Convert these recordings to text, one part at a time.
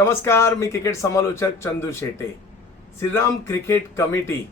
नमस्कार, मी क्रिकेट समालोचक Chandu Shete. Shriram cricket committee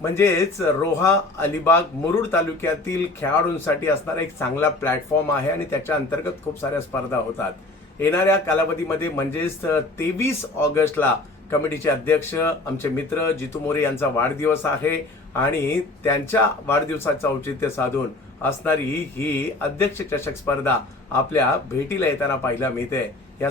म्हणजेच रोहा, अलिबाग, मुरुड तालुक्यातील खेळाडूंसाठी असणारा एक चांगला प्लॅटफॉर्म आहे आणि त्याच्या अंतर्गत खूप साऱ्या स्पर्धा होतात. येणाऱ्या कालावधीमध्ये म्हणजेच 23 ऑगस्टला कमिटीचे अध्यक्ष आमचे मित्र जितू मोरे यांचा वाढदिवस आहे आणि त्यांच्या वाढदिवसाचं औचित्य साधून असणारी ही अध्यक्ष चषक स्पर्धा आपल्या भेटीला येताना पाहायला मिळते. या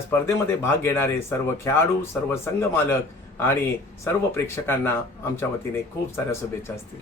स्पर्धेमध्ये भाग घेणारे सर्व खेळाडू, सर्व संघ मालक आणि सर्व प्रेक्षकांना आमच्या वतीने खूप साऱ्या शुभेच्छा असतील.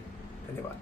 धन्यवाद.